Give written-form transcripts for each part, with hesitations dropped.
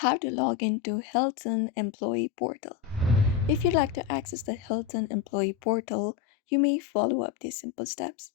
How to log into Hilton Employee Portal. If you'd like to access the Hilton Employee Portal, you may follow up these simple steps.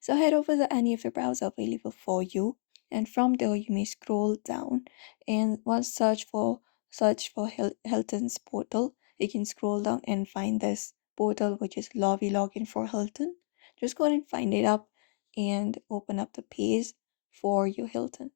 So head over to any of the browser available for you, and from there you may scroll down and once search for Hilton's portal. You can scroll down and find this portal which is lobby login for Hilton. Just go ahead and find it up and open up the page for your Hilton.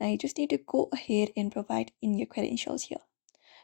Now you just need to go ahead and provide in your credentials here.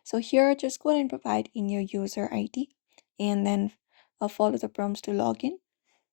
So here, just go ahead and provide in your user ID and then follow the prompts to log in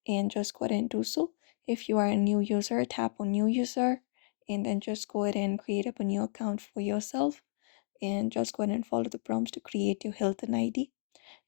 and just go ahead and do so. If you are a new user, tap on new user and then just go ahead and create up a new account for yourself and just go ahead and follow the prompts to create your Hilton ID.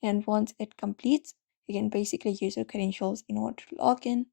And once it completes, you can basically use your credentials in order to log in,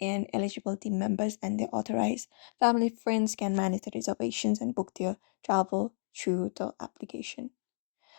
and eligible team members and their authorized family friends can manage the reservations and book their travel through the application.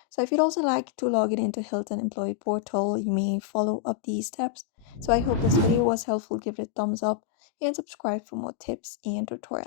So if you'd also like to log in into Hilton Employee Portal, you may follow up these steps. So I hope this video was helpful. Give it a thumbs up and subscribe for more tips and tutorials.